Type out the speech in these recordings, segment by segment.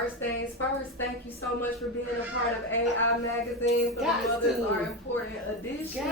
first things first, thank you so much for being a part of AI Magazine for the Mothers Are Important edition.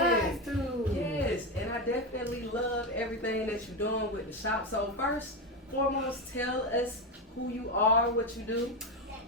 Yes, and I definitely love everything that you're doing with the shop. So first, foremost, tell us who you are, what you do.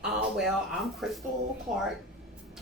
Well, I'm Crystal Clark,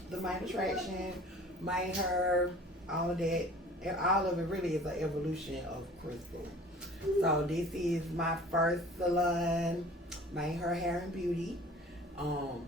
the main attraction, main her, all of that. And all of it really is an evolution of Crystal. So this is my first salon, main her hair and beauty.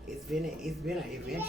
It's been an adventure,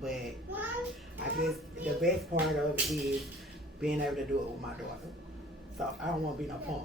but I guess the best part of it is being able to do it with my daughter. So I don't want to be no punk.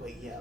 But yeah,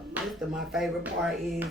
my favorite part is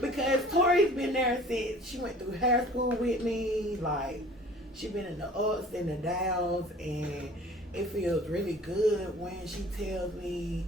because Tori's been there since she went through hair school with me. Like, she been in the ups and the downs, and it feels really good when she tells me,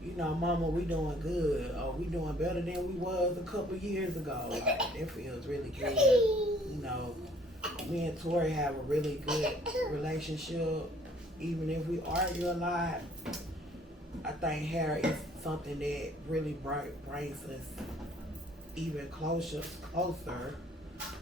you know, Mama, we doing good, or we doing better than we was a couple years ago. Like, it feels really good. You know, me and Tori have a really good relationship. Even if we argue a lot, I think hair is something that really brings us even closer.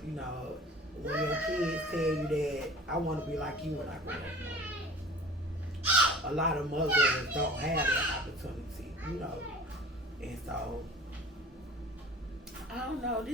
You know, when your kids tell you that I want to be like you when I grow up. A lot of mothers don't have that opportunity, you know. And so, I don't know,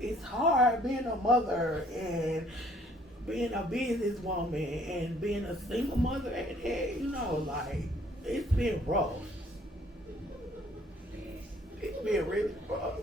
it's hard being a mother and being a businesswoman and being a single mother at that, you know, like, it's been rough. It's been really rough.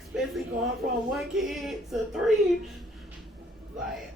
Especially going from 1 kid to 3. Like,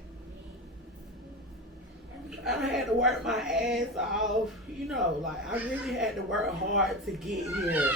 I had to work my ass off, you know, like, I really had to work hard to get here.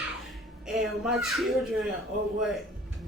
And my children are what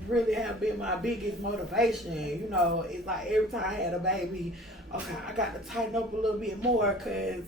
really have been my biggest motivation. You know, it's like every time I had a baby, okay, I got to tighten up a little bit more because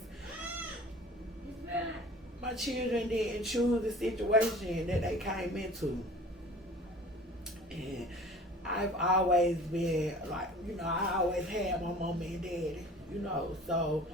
my children didn't choose the situation that they came into. And I've always been like, you know, I always had my mama and daddy, you know, so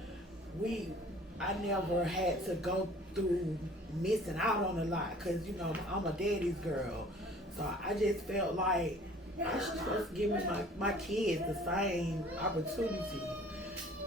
I never had to go through missing out on a lot because, you know, I'm a daddy's girl. So I just felt like I should supposed to give my kids the same opportunity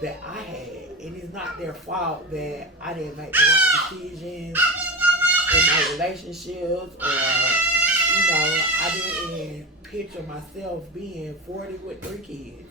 that I had. And it's not their fault that I didn't make the right decisions in my relationships, or, you know, I didn't picture myself being 40 with 3 kids.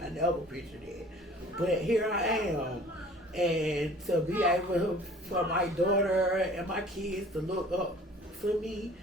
I never pictured it. But here I am. And to be able for my daughter and my kids to look up to me,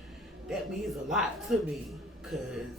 that means a lot to me, because,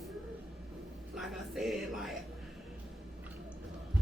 like I said, like,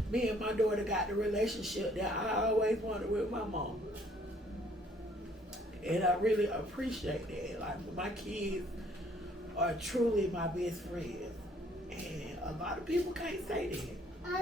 me and my daughter got the relationship that I always wanted with my mom. And I really appreciate that. Like, my kids are truly my best friends. And a lot of people can't say that.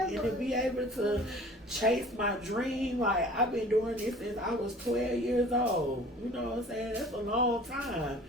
And to be able to chase my dream, like, I've been doing this since I was 12 years old. You know what I'm saying? That's a long time.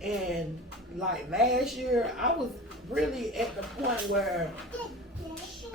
And like last year, I was really at the point where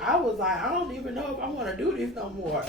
I was like, I don't even know if I want to do this no more.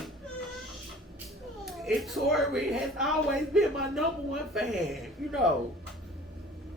And Tori has always been my #1 fan, you know.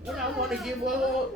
When I want to give up,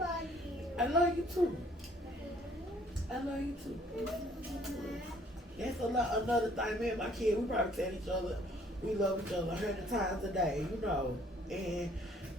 I love you too. I love you too. That's another thing. Me and my kid, we probably tell each other we love each other 100 times a day, you know. And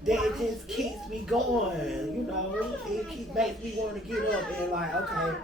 that just keeps me going, you know. It makes me want to get up and like, okay,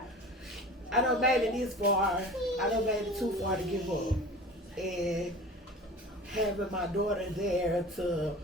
I done made it this far. I done made it too far to give up. And having my daughter there to,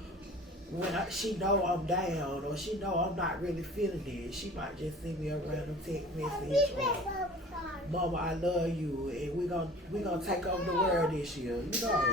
when she know I'm down or she know I'm not really feeling it, she might just send me a random text message or, Mama, I love you, and we gonna take over the world this year, you know.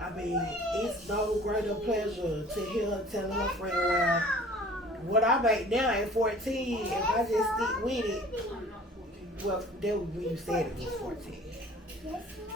I mean, it's no greater pleasure to hear her telling her friend, well, what I make now at 14, if I just stick with it, well, that would be said it was 14.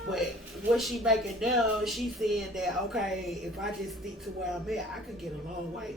But what she making now, she saying that, okay, if I just stick to where I'm at, I could get a long way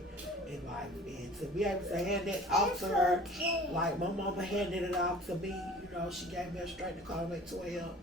in life. And to be able to hand that off to her, like my mama handed it off to me, you know, she gave me a straightening comb at 12.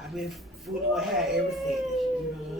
I've been fooling with her ever since, you know what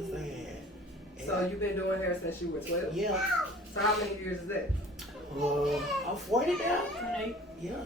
you've been doing hair since you were 12? Yeah. So how many years is that? I'm 40 now. 28. Yeah.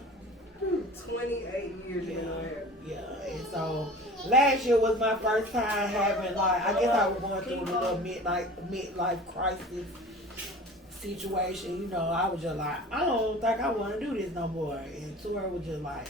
28 years you've been doing hair. Yeah, and so last year was my first time having, like, I guess I was going through a little midlife crisis situation. You know, I was just like, I don't think I want to do this no more. And Tori was just like,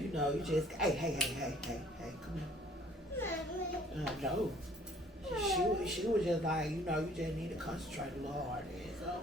you know, you just, hey, come here. No. She was just like, you know, you just need to concentrate a little harder. And so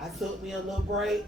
I took me a little break,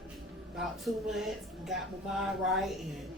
about 2 months, got my mind right, and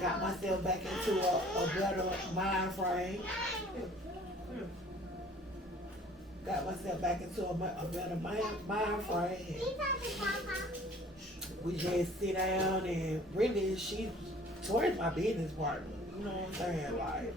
got myself back into a better mind frame. Got myself back into a better mind frame. We just sit down and really, Tori's my business partner. You know what I'm saying? Like,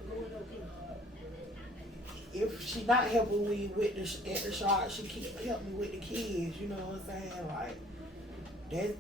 if she not helping me with at the shop, she keep helping me with the kids. You know what I'm saying? Like,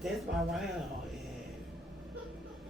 that's my round. And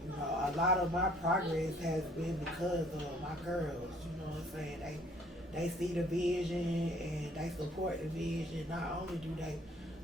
you know, a lot of my progress has been because of my girls. You know what I'm saying? They see the vision and they support the vision. Not only do they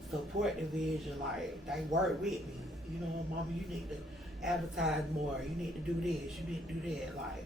support the vision, like, they work with me. You know, Mama, you need to advertise more. You need to do this. You need to do that. Like,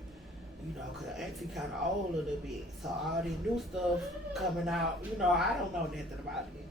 you know, because Auntie kind of old a little bit. So all this new stuff coming out, you know, I don't know nothing about it.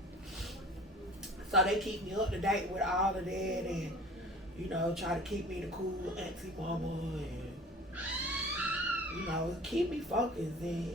So they keep me up to date with all of that and, you know, try to keep me the cool Auntie Mama and, you know, keep me focused. And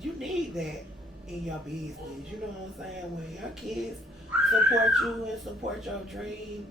you need that in your business. You know what I'm saying? When your kids support you and support your dream,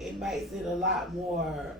it makes it a lot more,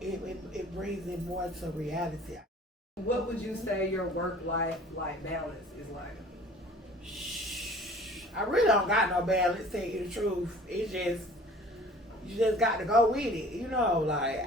it brings it more to reality. What would you say your work-life balance is like? I really don't got no balance, tell you the truth. It's just, you just got to go with it. You know, like,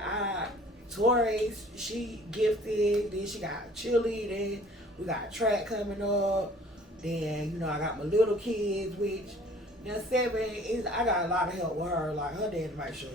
Tori, she gifted, then she got cheerleading, we got track coming up, then, you know, I got my little kids, which, now 7, I got a lot of help with her, like, her dad make sure,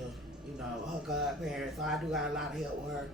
you know, her godparents, so I do got a lot of help with her.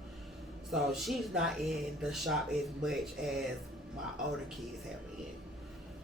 So she's not in the shop as much as my older kids have been.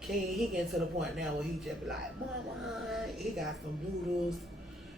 King, he getting to the point now where he just be like, Mama, he got some noodles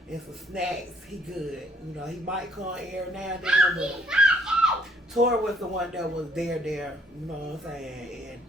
and some snacks. He good. You know, he might come every now and then, but Tori was the one that was there, you know what I'm saying? And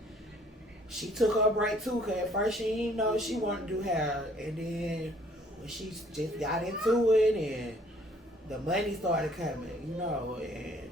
she took her break too, because at first she didn't know she wanted to do hair. And then when she just got into it and the money started coming, you know, and,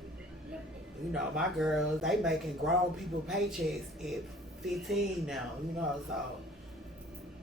you know, my girls, they making grown people paychecks at 15 now, you know, so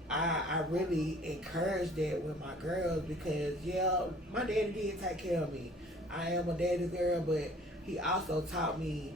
I really encourage that with my girls because, yeah, my daddy did take care of me. I am a daddy's girl, but he also taught me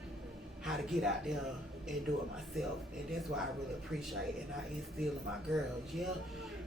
how to get out there and do it myself, and that's what I really appreciate, and I instill in my girls. Yeah,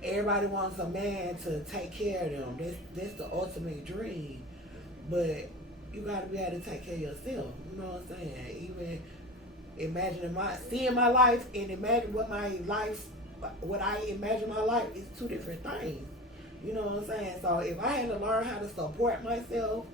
everybody wants a man to take care of them. That's the ultimate dream, but you gotta be able to take care of yourself. You know what I'm saying? Even imagining seeing my life and imagine what I imagine my life is 2 different things. You know what I'm saying? So if I had to learn how to support myself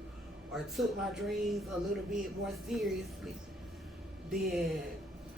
or took my dreams a little bit more seriously, then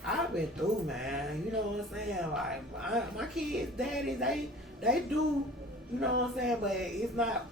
I've been through, man. You know what I'm saying? Like my kids' daddies, they do, you know what I'm saying? But it's not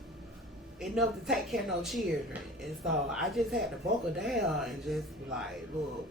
enough to take care of no children. And so I just had to buckle down and just be like, look,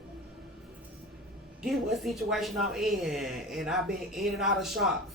this what situation I'm in, and I've been in and out of shops,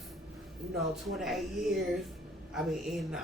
you know, 28 years. I've been in and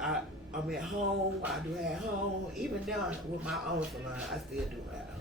out. I'm at home. I do at home. Even now with my own salon, I still do it at home.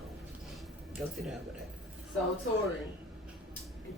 Go sit down with that. So Tori,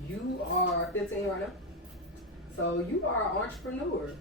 you are 15 right now. So you are an entrepreneur.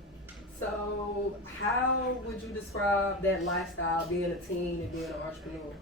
So how would you describe that lifestyle, being a teen and being an entrepreneur?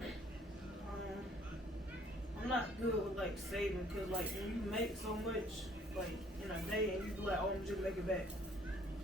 I'm not good with like saving, cause like when you make so much like in a day and you be like, oh, I'm just make it back,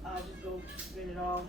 I'll just go spend it all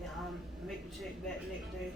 and I'll make the check back the next day.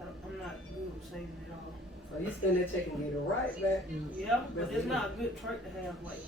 I'm not good with saving at all. So you spend that check and get it right back. Yeah, but it's not a good trait to have. Like,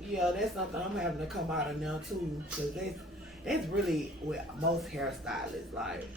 yeah, that's something I'm having to come out of now too, because that's really with most hairstylists. Like,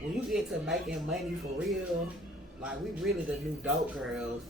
when you get to making money for real, like, we really the new dope girls.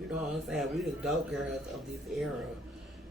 You know what I'm saying? We the dope girls of this era.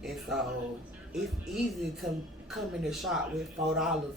And so it's easy to come in the shop with $4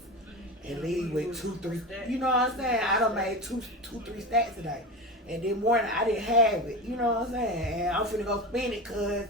and leave with 2, 3. You know what I'm saying? I done made 3 stacks today. And then morning I didn't have it. You know what I'm saying? And I'm finna go spend it because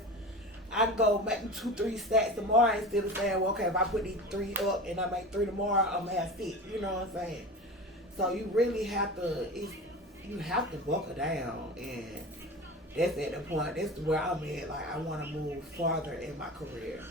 I can go make 2, 3 stacks tomorrow instead of saying, well, okay, if I put these 3 up and I make 3 tomorrow, I'm gonna have 6. You know what I'm saying? So you really have to, you have to buckle down, and that's at the point. That's where I'm at. Like, I want to move farther in my career,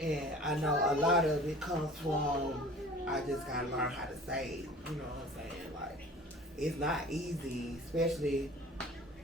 and I know a lot of it comes from I just gotta learn how to save. You know what I'm saying? Like, it's not easy, especially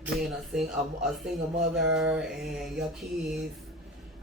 being a single mother and your kids.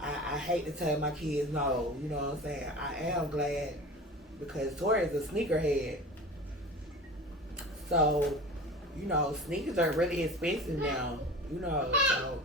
I hate to tell my kids no. You know what I'm saying? I am glad because Tori is a sneakerhead. So, you know, sneakers are really expensive now. You know, so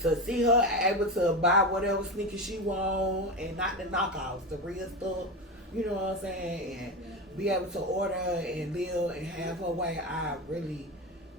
to see her able to buy whatever sneakers she want and not the knockoffs, the real stuff, you know what I'm saying, and be able to order and live and have her way, I really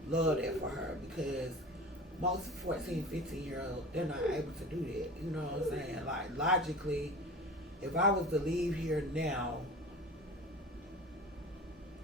love that for her because most 14, 15-year-olds, they're not able to do that. You know what I'm saying? Like, logically, if I was to leave here now,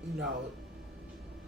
you know,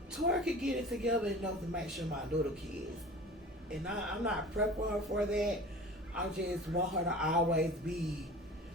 Tori could get it together enough to make sure my little kids. And I'm not prepping her for that. I just want her to always be,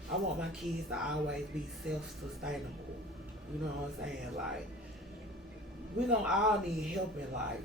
I want my kids to always be self-sustainable. You know what I'm saying? Like, we don't all need help in life.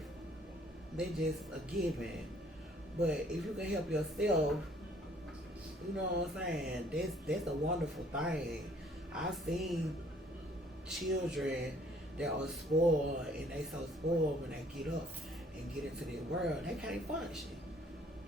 They just a given. But if you can help yourself, you know what I'm saying? That's a wonderful thing. I've seen children that are spoiled, and they so spoiled when they get up and get into their world, they can't function.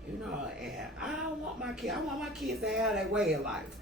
You know, and I want my kids to have their way in life.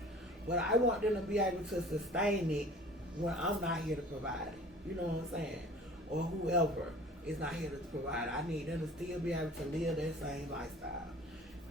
But I want them to be able to sustain it when I'm not here to provide it. You know what I'm saying? Or whoever is not here to provide it. I need them to still be able to live that same lifestyle.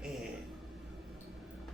And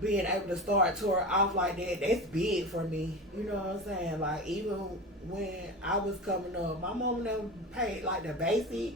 being able to start Tori off like that, that's big for me. You know what I'm saying? Like, even when I was coming up, my mom never paid like the basic,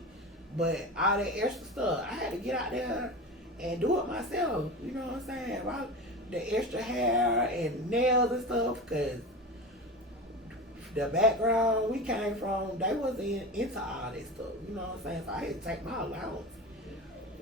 but all that extra stuff, I had to get out there and do it myself. You know what I'm saying? The extra hair and nails and stuff, because the background we came from, they wasn't into all that stuff. You know what I'm saying? So I had to take my allowance.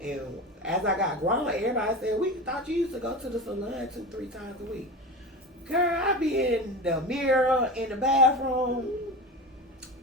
And as I got grown, everybody said, we thought you used to go to the salon 2, 3 times a week. Girl, I be in the mirror in the bathroom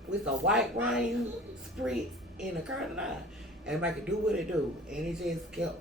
with a white rain spritz in the curtain line and make it do what it do. And it just kept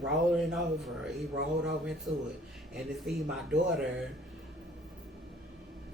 rolling over. It rolled over into it. And to see my daughter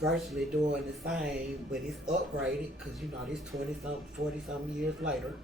virtually doing the same, but it's upgraded because, you know, this 20-something, 40-something years later.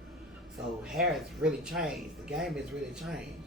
So hair has really changed. The game has really changed.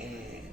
And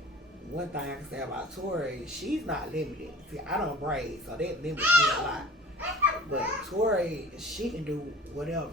one thing I can say about Tori, she's not limited. See, I don't braid, so that limits me a lot. But Tori, she can do whatever.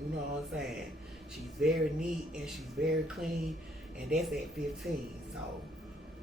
You know what I'm saying? She's very neat and she's very clean, and that's at 15. So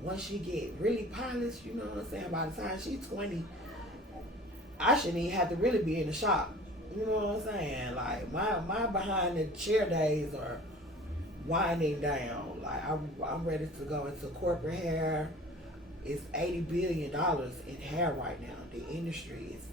once she get really polished, you know what I'm saying, by the time she's 20, I shouldn't even have to really be in the shop. You know what I'm saying? Like, my behind the chair days are winding down. Like, I'm ready to go into corporate hair. It's $80 billion in hair right now. The industry is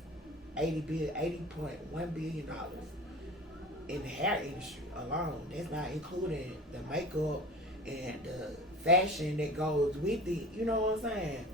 $80.1 billion in the hair industry alone. That's not including the makeup and the fashion that goes with it. You know what I'm saying?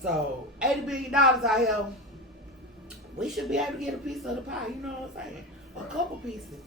So $80 billion out here. We should be able to get a piece of the pie, you know what I'm saying? A couple pieces.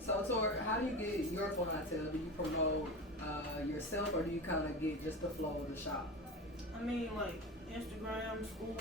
So, Tori, how do you get your clientele? Do you promote yourself, or do you kind of get just the flow of the shop? I mean, like, Instagram, school,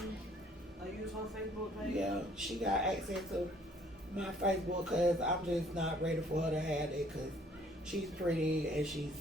I use her Facebook page. Yeah, she got access to my Facebook because I'm just not ready for her to have it because she's pretty and she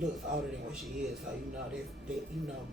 looks older than what she is. So, you know,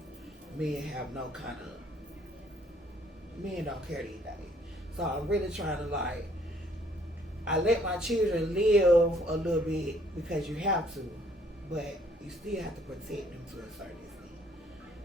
men have no kind of, men don't care these days. So I'm really trying to, like, I let my children live a little bit because you have to, but you still have to protect them to a certain extent.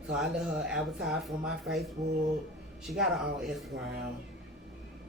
So I let her advertise for my Facebook. She got her own Instagram,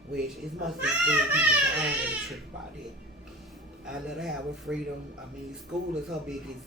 which is mostly school people, so I don't really trip about it. I let her have her freedom. I mean, school is her biggest.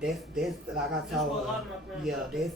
That's like I That's told what a lot her. of my friends.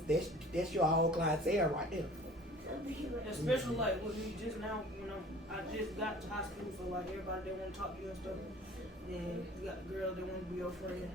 Yeah, that's your whole clientele right there. Especially like with me just now, I just got to high school, so like everybody they want to talk to you and stuff. Then you got the girls that want to be your friend.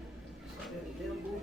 Them boo.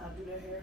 I do their hair.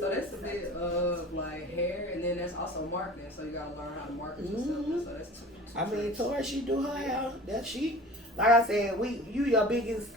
So that's a bit of like hair, and then that's also marketing. So you gotta learn how to market yourself. So that's two I mean, tricks. Tori, she do her hair. That she, like I said, you your biggest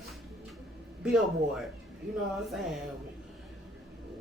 billboard. You know what I'm saying?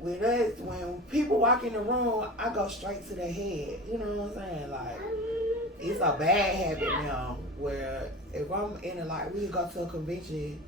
With us, when people walk in the room, I go straight to their head. You know what I'm saying? Like, it's a bad habit now where if I'm in a, like, we go to a convention,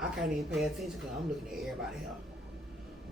I can't even pay attention because I'm looking at everybody else.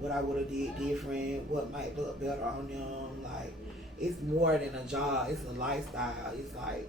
What I would have did different, what might look better on them. Like, it's more than a job. It's a lifestyle. It's like,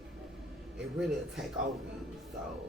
it really will take over you. So,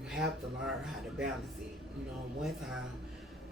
you have to learn how to balance it. You know, one time,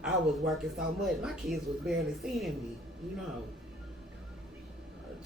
I was working so much, my kids was barely seeing me, you know.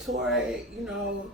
Tori, you know,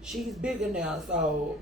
she's bigger now, so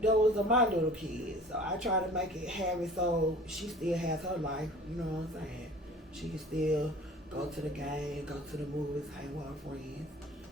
those are my little kids. So I try to make it happen so she still has her life, you know what I'm saying? She can still go to the game, go to the movies, hang with her friends,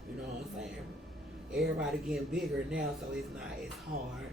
you know what I'm saying? Everybody getting bigger now, so it's not as hard.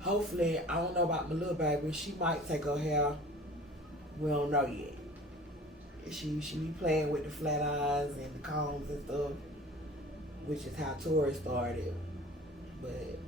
Hopefully, I don't know about my little baby, she might take her hair. We don't know yet. She be playing with the flat irons and the combs and stuff, which is how Tori started. But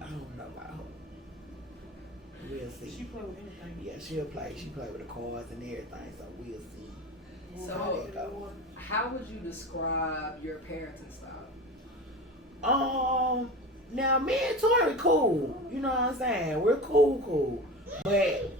I don't know about her. We'll see. She play with anything. Yeah, she'll play. She play with the cards and everything, so we'll see. So, how that go. how would you describe your parenting style? Now me and Tori cool. You know what I'm saying? We're cool. But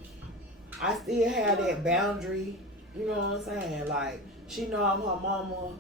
I still have that boundary, you know what I'm saying? Like, she know I'm her mama,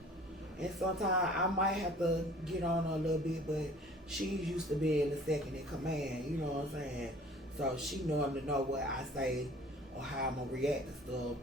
and sometimes I might have to get on her a little bit, but she's used to being the second in command, you know what I'm saying? So she normally know what I say or how I'm gonna react to stuff,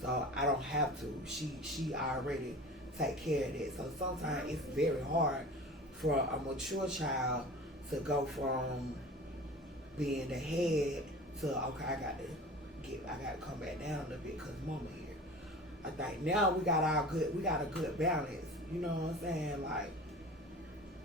so I don't have to. She already take care of that. So sometimes it's very hard for a mature child to go from being the head to, okay, I got to come back down a little bit because mama here. I think now we got a good balance. You know what I'm saying? Like,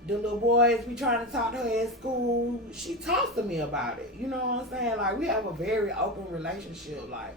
the little boys, we trying to talk to her at school, she talks to me about it. You know what I'm saying? Like, we have a very open relationship. Like,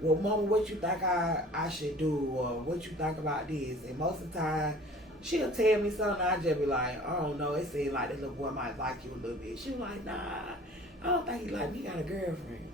well, mama, what you think I should do, or what you think about this? And most of the time, she'll tell me something, I just be like, I don't know, it seems like this little boy might like you a little bit. She was like, nah, I don't think he like me, he got a girlfriend.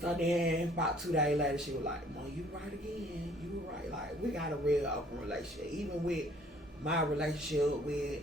So then, about 2 days later, she was like, Mom, you right again. You were right. Like, we got a real open relationship. Even with my relationship with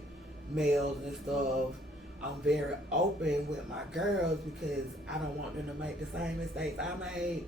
males and stuff, I'm very open with my girls because I don't want them to make the same mistakes I made.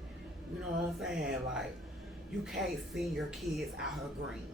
You know what I'm saying? Like, you can't send your kids out here green.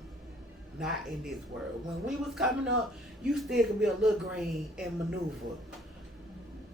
Not in this world. When we was coming up, you still could be a little green and maneuver.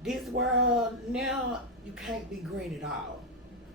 This world, now, you can't be green at all.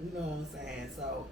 You know what I'm saying? So,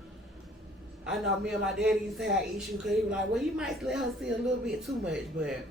I know me and my daddy used to have issues because he was like, well, you might let her see a little bit too much, but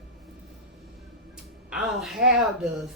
I don't have the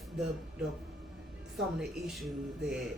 some of the issues that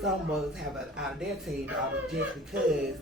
some mothers have out of their teen daughters just because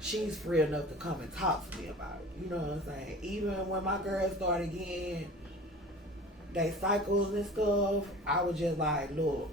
she's free enough to come and talk to me about it. You know what I'm saying? Even when my girls started getting they cycles and stuff, I was just like, look,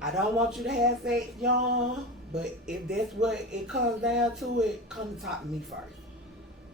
I don't want you to have sex young, but if that's what it comes down to, it come and talk to me first.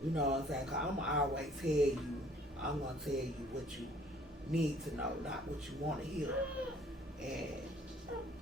You know what I'm saying? Because I'm going to always tell you, I'm going to tell you what you need to know, not what you want to hear. And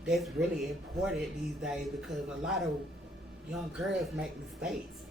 that's really important these days because a lot of young girls make mistakes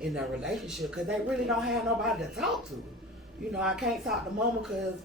in their relationship because they really don't have nobody to talk to. You know, I can't talk to mama because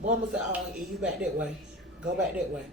mama said, oh, you back that way. Go back that way.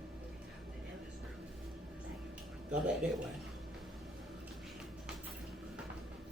Go back that way.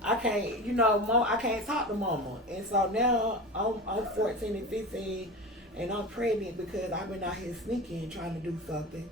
I can't, you know, I can't talk to mama. And so now I'm 14 and 15 and I'm pregnant because I've been out here sneaking trying to do something.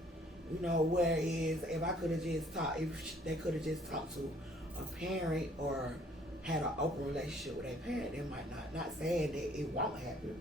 You know, whereas if I could have just talked, if they could have just talked to a parent or had an open relationship with their parent, they might not saying that it won't happen.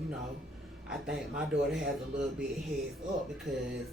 You know, I think my daughter has a little bit heads up because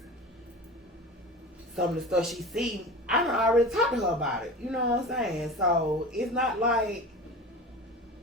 some of the stuff she seen, I done already talked to her about it. You know what I'm saying? So it's not like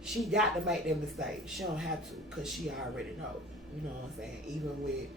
she got to make that mistake. She don't have to because she already know. You know what I'm saying? Even with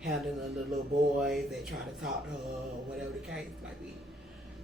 handling the little boys that try to talk to her or whatever the case might be.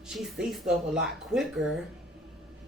She sees stuff a lot quicker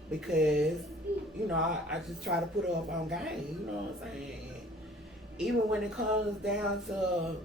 because, you know, I just try to put her up on game. You know what I'm saying? And even when it comes down to,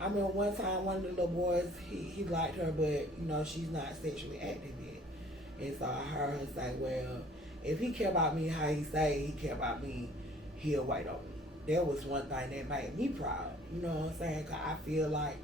I mean, one time one of the little boys, he liked her, but, you know, she's not sexually active yet. And so I heard her say, well, if he care about me how he say he care about me, he'll wait on me. That was one thing that made me proud. You know what I'm saying? Because I feel like,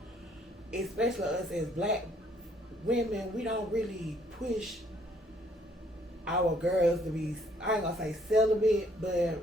especially us as black women, we don't really push our girls to be, I ain't gonna say celibate, but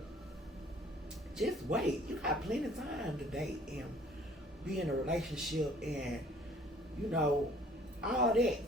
just wait. You got plenty of time to date and be in a relationship, and you know, all that,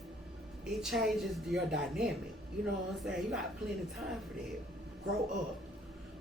it changes your dynamic. You know what I'm saying? You got plenty of time for that. Grow up.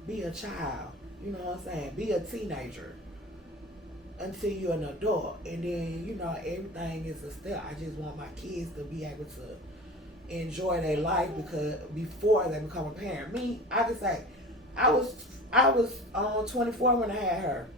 Be a child. You know what I'm saying? Be a teenager until you're an adult. And then, you know, everything is a step. I just want my kids to be able to enjoy their life because before they become a parent. Me, I can say, I was 24 when I had her.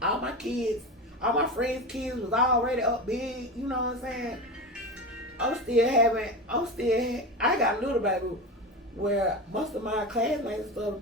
All my kids, all my friends' kids was already up big, you know what I'm saying? I got a little baby where most of my classmates and stuff,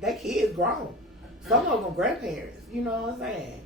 their kids grown. Some of them grandparents, you know what I'm saying?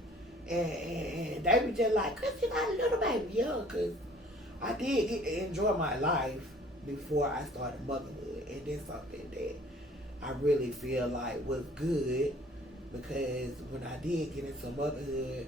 And they be just like, Chris, you got a little baby. Yeah, because I did get to enjoy my life before I started motherhood. And that's something that I really feel like was good because when I did get into motherhood,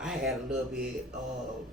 I had a little bit of,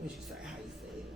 what you say, how you say it?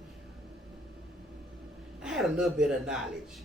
I had a little bit of knowledge.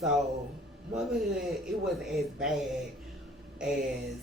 So motherhood, it wasn't as bad as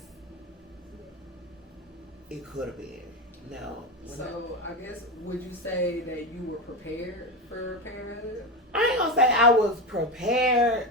it could have been. Now, so I guess, would you say that you were prepared for parenthood? I ain't gonna say I was prepared,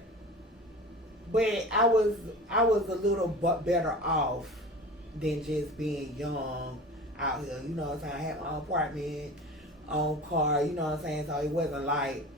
but I was a little better off than just being young out here. You know what I'm saying? I had my own apartment, own car, you know what I'm saying? So it wasn't like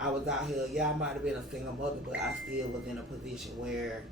I was out here, yeah, I might have been a single mother, but I still was in a position where,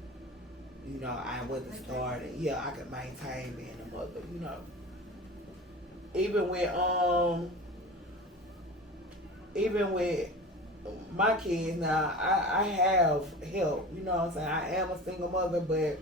you know, I wasn't starting. Yeah, I could maintain being a mother, you know. Even with my kids now, I have help, you know what I'm saying? I am a single mother, but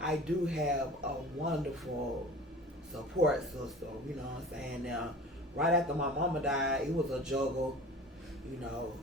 I do have a wonderful support system, you know what I'm saying? Now, right after my mama died, it was a juggle, you know,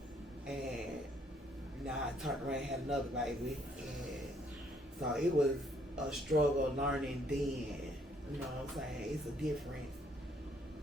and now I turned around and had another baby, and so it was a struggle learning then, you know what I'm saying? It's a difference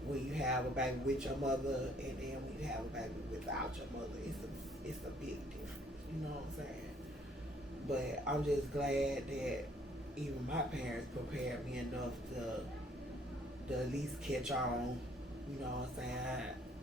when you have a baby with your mother and then when you have a baby without your mother. It's a big difference, you know what I'm saying? But I'm just glad that even my parents prepared me enough to at least catch on, you know what I'm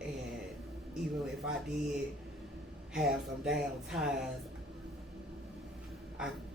saying? And even if I did have some down times,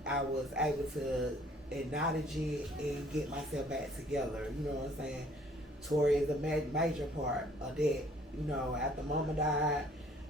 I was able to acknowledge it and get myself back together, you know what I'm saying? Tori is a major part of that. You know, after mama died,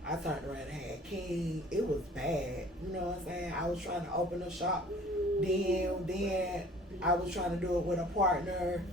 I turned around and had King. It was bad. You know what I'm saying? I was trying to open a shop. Then I was trying to do it with a partner,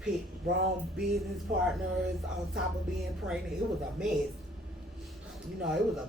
pick wrong business partners on top of being pregnant. It was a mess. You know, it was a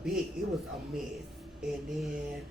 mess. And then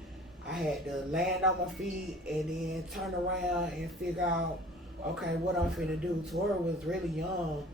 I had to land on my feet and then turn around and figure out, okay, what I'm finna do. Tori was really young,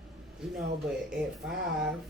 you know, but at 5,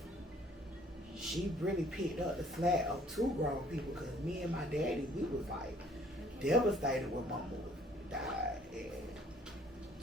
she really picked up the slack of 2 grown people because me and my daddy, we was like devastated when my mom died. And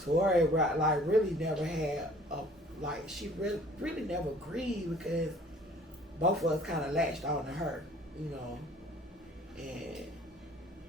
Tori like really never had she really never grieved because both of us kind of latched on to her, you know, and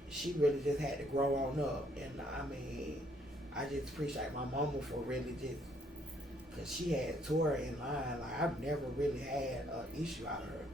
she really just had to grow on up. And I mean, I just appreciate my mama for really just, because she had Tori in line. Like, I've never really had an issue out of her.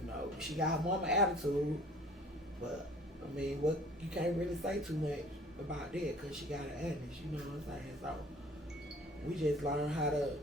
You know, she got her mama attitude, but I mean, what you can't really say too much about that because she got an illness. You know what I'm saying? So we just learn how to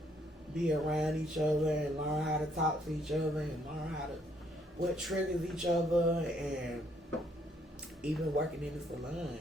be around each other and learn how to talk to each other and learn how to what triggers each other, and even working in the salon.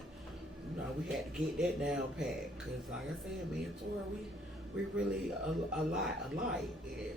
You know, we had to get that down pat because, like I said, me and Tora, we really a lot alike. And,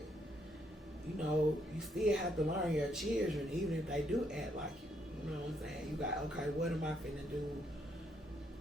you know, you still have to learn your children, even if they do act like you. You know what I'm saying? You got, okay, what am I finna do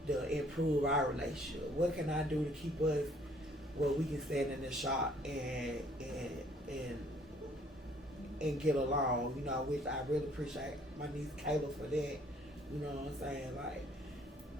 to improve our relationship? What can I do to keep us where we can stand in the shop and get along? You know, which I really appreciate my niece Kayla for that. You know what I'm saying? Like,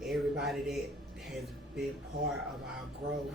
everybody that has been part of our growth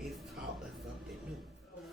is taught us something new.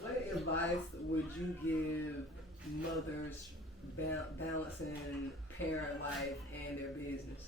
What advice would you give mothers balancing parent life and their business?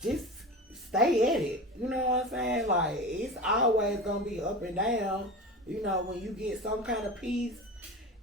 Just stay at it. You know what I'm saying? Like, it's always gonna be up and down. You know, when you get some kind of peace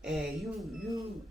and you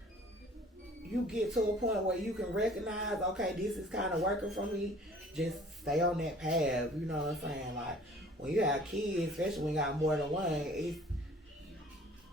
get to a point where you can recognize, okay, this is kind of working for me, just stay on that path. You know what I'm saying? Like, when you have kids, especially when you got more than one, it's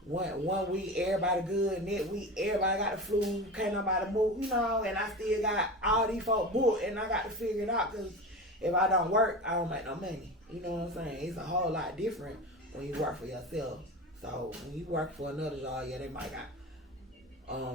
one week everybody good, next week everybody got the flu, can't nobody move, you know, and I still got all these folk booked, and I got to figure it out because if I don't work, I don't make no money. You know what I'm saying? It's a whole lot different when you work for yourself. So when you work for another job, yeah, they might got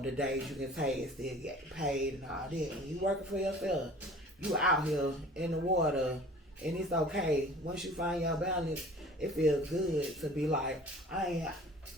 the days you can take and still get paid and all that. When you working for yourself, you out here in the water, and it's okay. Once you find your balance, it feels good to be like, I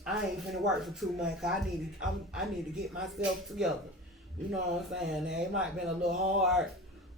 ain't finna work for 2 months. I need to get myself together. You know what I'm saying? Now, it might have been a little hard,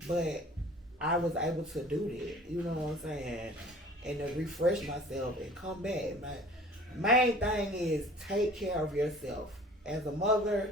but I was able to do that. You know what I'm saying? And to refresh myself and come back. My main thing is take care of yourself. As a mother,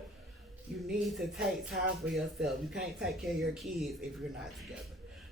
you need to take time for yourself. You can't take care of your kids if you're not together.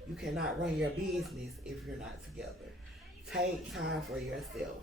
You cannot run your business if you're not together. Take time for yourself.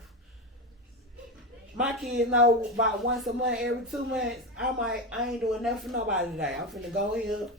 My kids know about once a month, every 2 months, I ain't doing nothing for nobody today. I'm finna go here.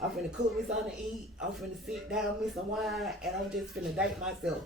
I'm finna cook me something to eat. I'm finna sit down with me some wine, and I'm just finna date myself.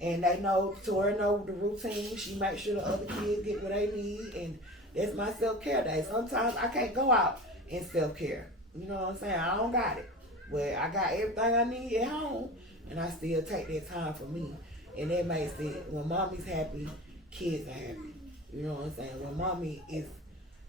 And they know, Tori know the routine. She makes sure the other kids get what they need, and that's my self-care day. Sometimes I can't go out in self-care. You know what I'm saying? I don't got it. But I got everything I need at home, and I still take that time for me. And that makes it, when mommy's happy, kids are happy. You know what I'm saying? When mommy is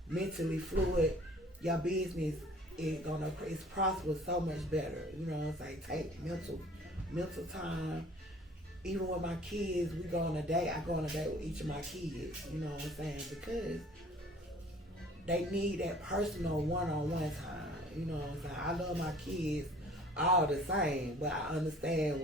mentally fluid, your business is prosper so much better. You know what I'm saying? Take mental time. Even with my kids, we go on a date. I go on a date with each of my kids. You know what I'm saying? Because they need that personal one-on-one time. You know what I'm saying? I love my kids all the same, but I understand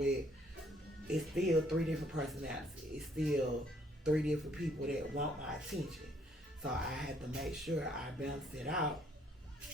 it's still 3 different personalities. It's still 3 different people that want my attention. So I have to make sure I balance it out,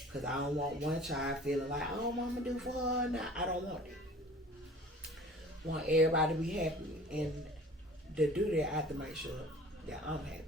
because I don't want one child feeling like, oh, mama do for her. Nah, I don't want it. I want everybody to be happy, and to do that, I have to make sure that I'm happy.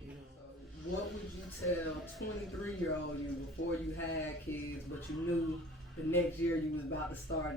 You know? What would you tell 23-year-old you before you had kids, but you knew the next year you was about to start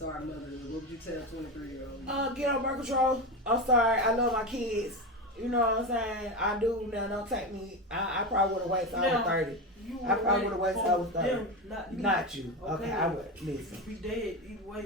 motherhood? What would you tell 23-year-old you? Get on birth control. I'm sorry, I love my kids. You know what I'm saying? I do. Now, don't take me. I probably would have waited till I was 30. I probably would have waited till I was 30. Not you. Okay, I would. Listen. Be dead either way.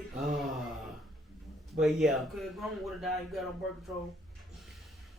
But yeah. Because grandma would have died. You got on birth control.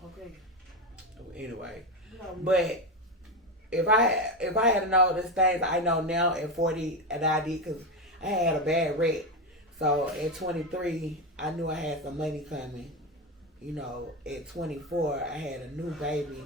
Okay. Anyway, but if I had to know the things I know now at 40 and I did, because I had a bad wreck. So at 23, I knew I had some money coming. You know, at 24, I had a new baby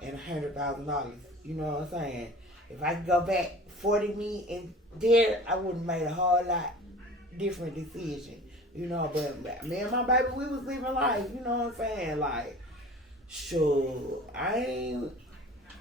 and $100,000. You know what I'm saying? If I could go back 40 me and there, I would have made a whole lot different decision. You know, but me and my baby, we was living life. You know what I'm saying? Like, sure,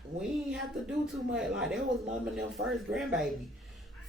we ain't have to do too much. Like, that was mom and them first grandbaby.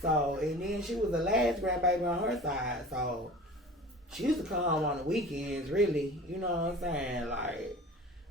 So, and then she was the last grandbaby on her side. So, she used to come home on the weekends, really. You know what I'm saying? Like,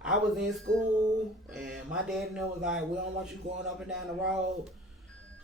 I was in school, and my dad and them was like, we don't want you going up and down the road.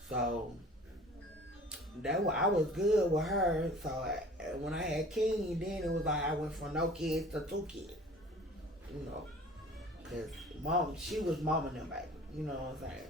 So I was good with her. So when I had King, then it was like I went from no kids to 2 kids. You know, cause she was mama them baby. You know what I'm saying?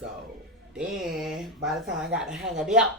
So then by the time I got the hang of that,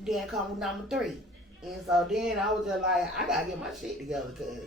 then come number 3. And so then I was just like, I gotta get my shit together, cause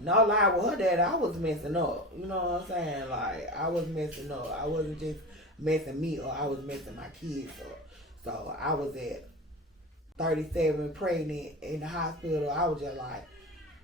no lie with her dad, I was messing up. You know what I'm saying? Like I was messing up. I wasn't just messing me up, I was messing my kids up. So I was at 37 pregnant in the hospital. I was just like,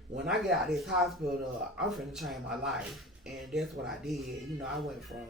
when I get out of this hospital, I'm finna change my life. And that's what I did. You know, I went from,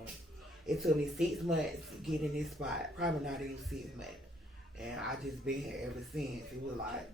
it took me 6 months to get in this spot. Probably not even 6 months. And I just been here ever since. It was like,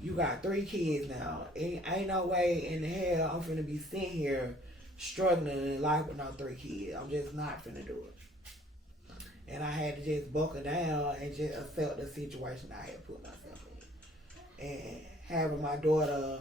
you got 3 kids now. Ain't no way in the hell I'm finna be sitting here struggling in life with no 3 kids. I'm just not finna do it. And I had to just buckle down and just accept the situation I had put myself in. And having my daughter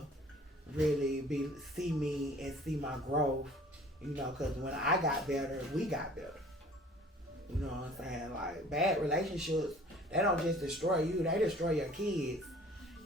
really see me and see my growth, you know, because when I got better, we got better. You know what I'm saying? Like, bad relationships, they don't just destroy you, they destroy your kids.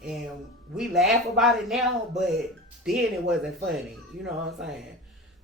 And we laugh about it now, but then it wasn't funny. You know what I'm saying?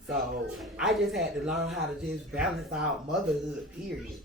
So I just had to learn how to just balance out motherhood, period.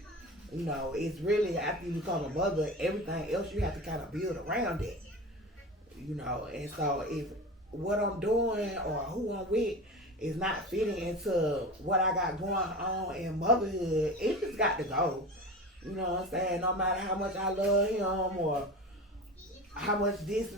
You know, it's really, after you become a mother, everything else you have to kind of build around it. You know, and so if what I'm doing or who I'm with is not fitting into what I got going on in motherhood, it just got to go. You know what I'm saying? No matter how much I love him or how much this,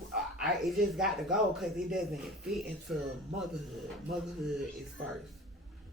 it just got to go because it doesn't fit into motherhood. Motherhood is first.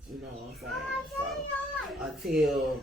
You know what I'm saying? So until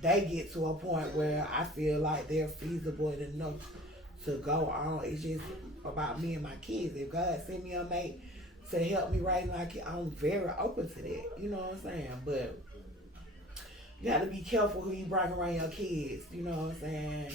they get to a point where I feel like they're feasible enough to go on, it's just about me and my kids. If God send me a mate to help me raise my kids, I'm very open to that. You know what I'm saying? But you got to be careful who you bring around your kids. You know what I'm saying?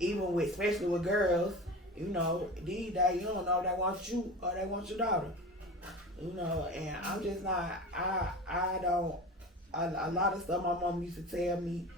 Even with, especially with girls, you know, these days you don't know if they want you or they want your daughter. You know, and I'm just not, I don't, a lot of stuff my mom used to tell me,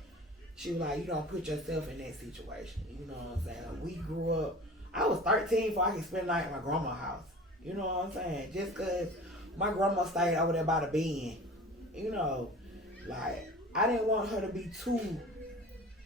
she was like, you don't put yourself in that situation. You know what I'm saying? We grew up, I was 13 before I could spend the night at my grandma's house. You know what I'm saying? Just because my grandma stayed over there by the bend. You know, like, I didn't want her to be too,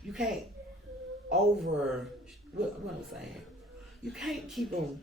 you can't what I'm saying? You can't keep them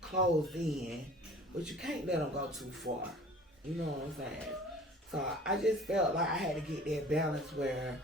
closed in, but you can't let them go too far. You know what I'm saying? So I just felt like I had to get that balance where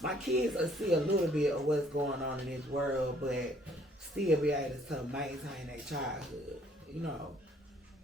my kids will see a little bit of what's going on in this world, but still be able to maintain their childhood, you know.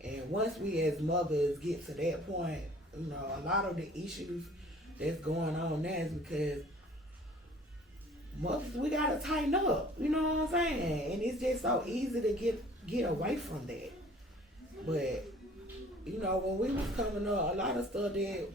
And once we as mothers get to that point, you know, a lot of the issues that's going on now is because mothers, we gotta tighten up, you know what I'm saying? And it's just so easy to get away from that. But you know, when we was coming up, a lot of stuff that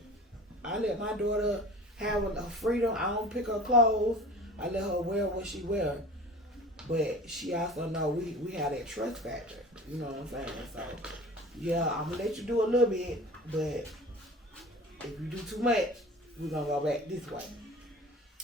I let my daughter have a freedom. I don't pick her clothes. I let her wear what she wear. But she also know we have that trust factor. You know what I'm saying? So yeah, I'm gonna let you do a little bit, but if you do too much, we're gonna go back this way.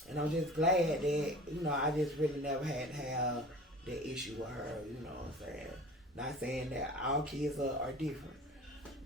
And I'm just glad that, you know, I just really never had to have that issue with her, you know what I'm saying? Not saying that all kids are different.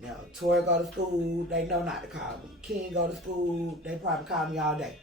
Now, Tori go to school, they know not to call me. Ken go to school, they probably call me all day.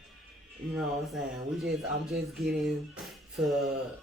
You know what I'm saying? I'm just getting to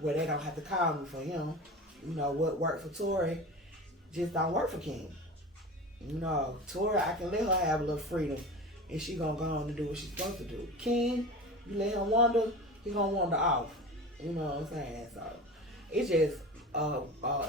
where they don't have to call me for him. You know, what worked for Tori just don't work for Ken. You know, Tori, I can let her have a little freedom and she gonna go on to do what she's supposed to do. Ken, you let him wander, he gonna wander off. You know what I'm saying? So it's just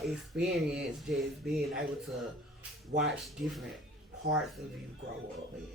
experience just being able to watch different parts of you grow up, and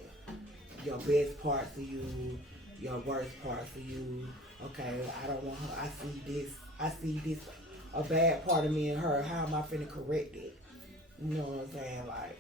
your best parts of you, your worst parts of you. Okay, I don't want her, I see this a bad part of me in her. How am I finna correct it? You know what I'm saying? Like,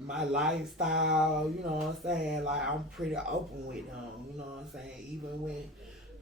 my lifestyle, you know what I'm saying? Like, I'm pretty open with them, you know what I'm saying? Even when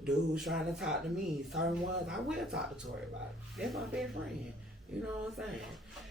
dudes trying to talk to me, certain ones I will talk to Tori about. That's my best friend. You know what I'm saying?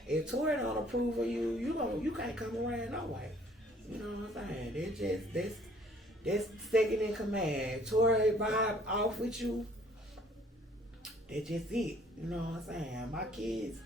If Tori don't approve of you, you can't come around no way. You know what I'm saying? That's second in command. Tori vibe off with you. That's just it. You know what I'm saying? My kids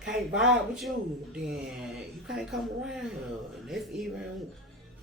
can't vibe with you, then you can't come around here. And that's even,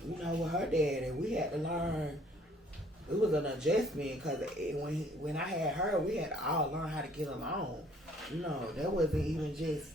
with her daddy. We had to learn. It was an adjustment because when I had her, we had to all learn how to get along. That wasn't even just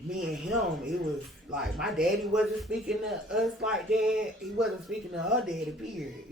me and him. It was like my daddy wasn't speaking to us like that. He wasn't speaking to her daddy, period.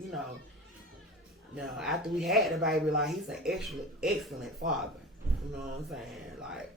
Now, after we had the baby, like, he's an excellent father. You know what I'm saying? Like,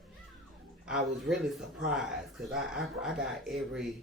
I was really surprised because I got every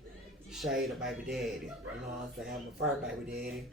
shade of baby daddy. You know what I'm saying? My first baby daddy,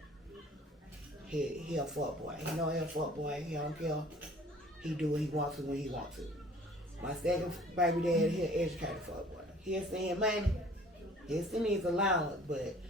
he a fuck boy. He know he a fuck boy. He don't care. He do what he wants to when he wants to. My second baby daddy, he an educated fuck boy. He'll send money. He'll send his allowance, but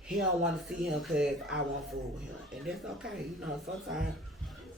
he don't want to see him because I won't fool with him. And that's okay. Sometimes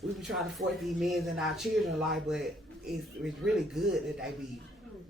we be trying to force these men in our children's life, but it's really good that they be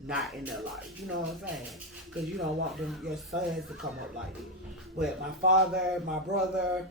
not in their life. You know what I'm saying? Because you don't want your sons to come up like this. But my father, my brother,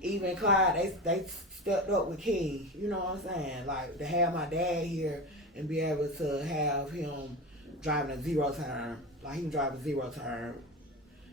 even Clyde, they stepped up with King. You know what I'm saying? Like, to have my dad here and be able to have him driving a zero turn. Like, he can drive a zero turn.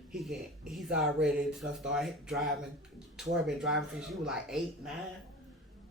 He's already started driving. Tori been driving since she was like 8, 9.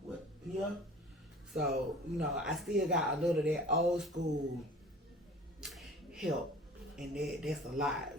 What? Yeah. So, I still got a little of that old school help. And that's a lot.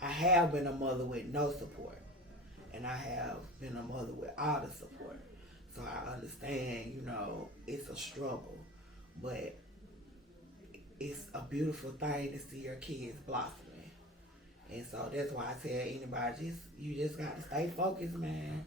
I have been a mother with no support. And I have been a mother with all the support. So I understand, it's a struggle. But it's a beautiful thing to see your kids blossoming. And so that's why I tell anybody, you just got to stay focused, man.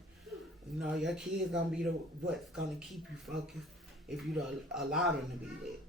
Your kids gonna be what's gonna keep you focused if you don't allow them to be that.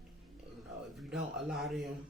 If you don't allow them,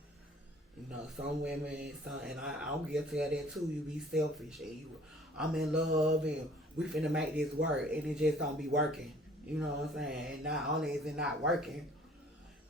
some women, and I'm guilty of that too. You be selfish and I'm in love and we finna make this work, and it just don't be working. You know what I'm saying? And not only is it not working,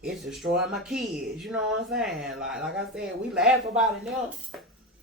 it's destroying my kids. You know what I'm saying? Like I said, we laugh about it now.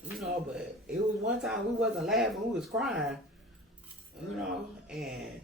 But it was one time we wasn't laughing, we was crying. And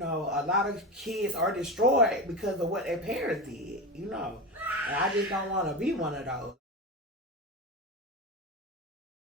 a lot of kids are destroyed because of what their parents did. And I just don't want to be one of those.